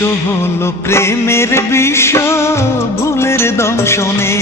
নিঃস্ব হলো প্রেমের বিষ ভুলের দংশনে,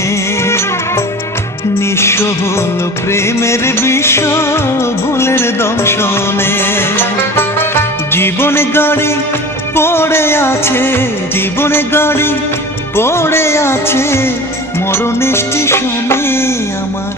নিঃস্ব হলো প্রেমের বিষ ভুলের দংশনে। জীবনে গাড়ি পড়ে আছে, জীবনে গাড়ি পড়ে আছে মরণ স্টেশনে আমার।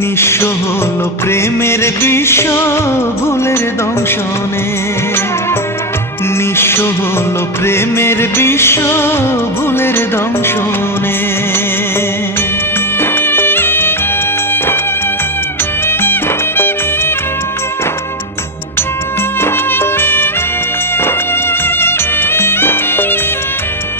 নিঃস্ব হলো প্রেমের বিষ ভুলের দংশনে, নিঃস্ব হলো প্রেমের বিষ ভুলের দংশনে।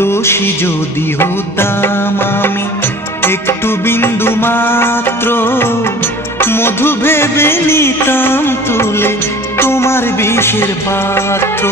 দোষী যদি হতাম আমি একটু বিন্দু মাত্র, মধু ভেবে নিতাম তুলে তোমার বিষের পাত্র।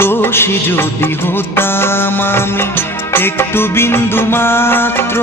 দোষী যদি হতাম আমি একটু বিন্দু মাত্র,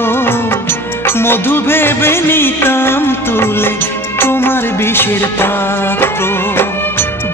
মধু ভেবে নিতাম তুলে তোমার বিষের পাত্র।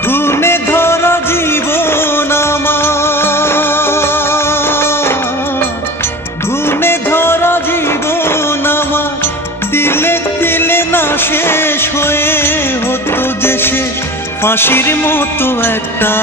ঘুণে ধরা জীবন আমার, ঘুণে ধরা জীবন আমার তিলে তিলে না শেষ হয়ে হতো যে সে ফাঁসির মতো একটা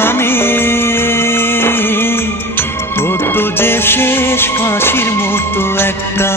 হতো যে শেষ ফাঁসির মতো একটা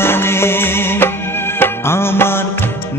আমার।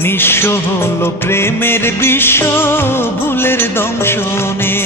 নিঃস্ব হলো প্রেমের বিষ ভুলের দংশনে,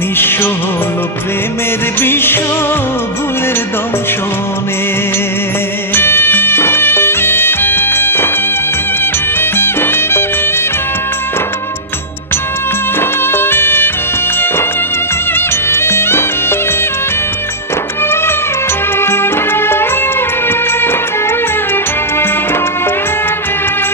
নিঃস্ব হলো প্রেমের বিষ ভুলের দংশনে।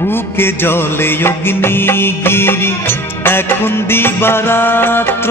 বুকে জলে অগ্নিগিরি এখন দিবারাত্র,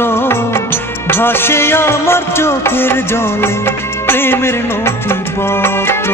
ভাসে আমার চোখের জলে প্রেমের নথিপত্র।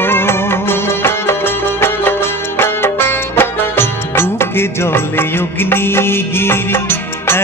বুকে জলে অগ্নিগিরি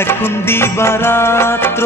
এখন দিবারাত্র,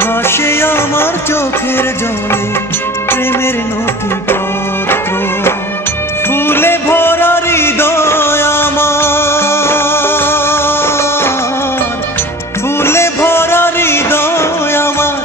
ভাসে আমার চোখের জলে প্রেমের নথিপত্র। ফুলে ভরা হৃদয় আমার, ফুলে ভরা হৃদয় আমার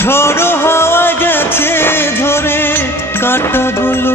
ঝড়ো হাওয়া গেছে ঝরে, কাঁটাগুলো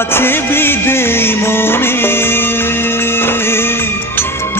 আছে বিদেই মনে,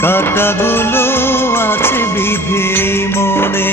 কাঁটাগুলো আছে বিদেই মনে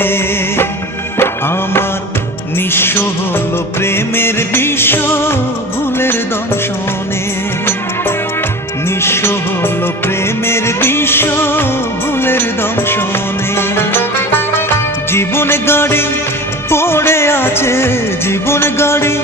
আমার। নিঃস্ব হলো প্রেমের বিষ ভুলের দংশনে, নিঃস্ব হলো প্রেমের বিষ ভুলের দংশনে। জীবনে গাড়ি পড়ে আছে, জীবনে গাড়ি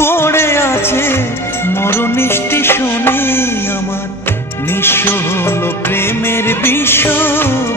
পড়ে আছে মরণ স্টেশনে আমার। নিঃস্ব হলো প্রেমের বিষ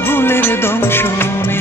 ভুলের দংশনে।